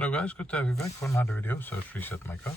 Hello guys, good to have you back for another video. So it's reset my car.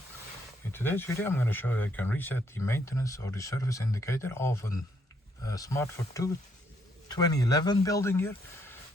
In today's video I'm going to show you how you can reset the maintenance or the service indicator of a Smart for 2011 building year.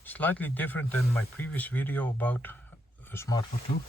Slightly different than my previous video about a Smart for 2,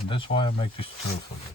and that's why I make this tutorial for you.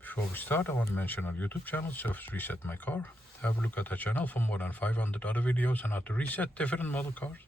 Before we start, I want to mention our YouTube channel, Service Reset My Car. Have a look at our channel for more than 500 other videos on how to reset different model cars,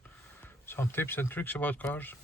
some tips and tricks about cars.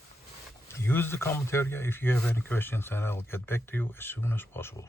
Use the comment area if you have any questions and I'll get back to you as soon as possible.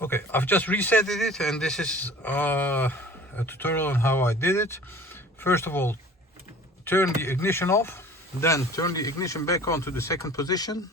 Okay, I've just resetted it, and this is a tutorial on how I did it. First of all, turn the ignition off, then turn the ignition back on to the second position.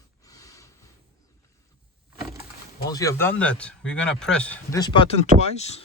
Once you have done that, we're gonna press this button twice.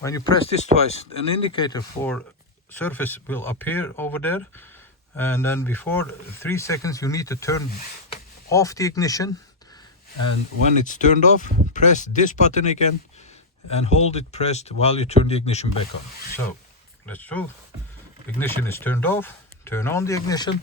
When you press this twice, an indicator for service will appear over there. And then before 3 seconds you need to turn off the ignition, and when it's turned off, press this button again and hold it pressed while you turn the ignition back on. So let's do. Ignition is turned off, turn on the ignition,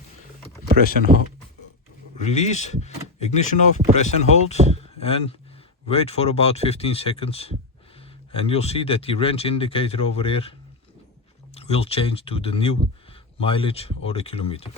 press and release, ignition off, press and hold, and wait for about 15 seconds, and you'll see that the range indicator over here will change to the new mileage or the kilometer.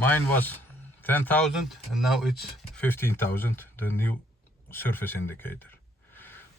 Mine was 10,000 and now it's 15,000, the new surface indicator.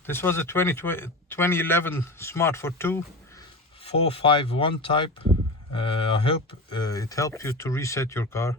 This was a 2011 Smart for 2 451 type. I hope it helped you to reset your car,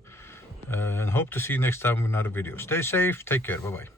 and hope to see you next time with another video. Stay safe, take care, bye bye.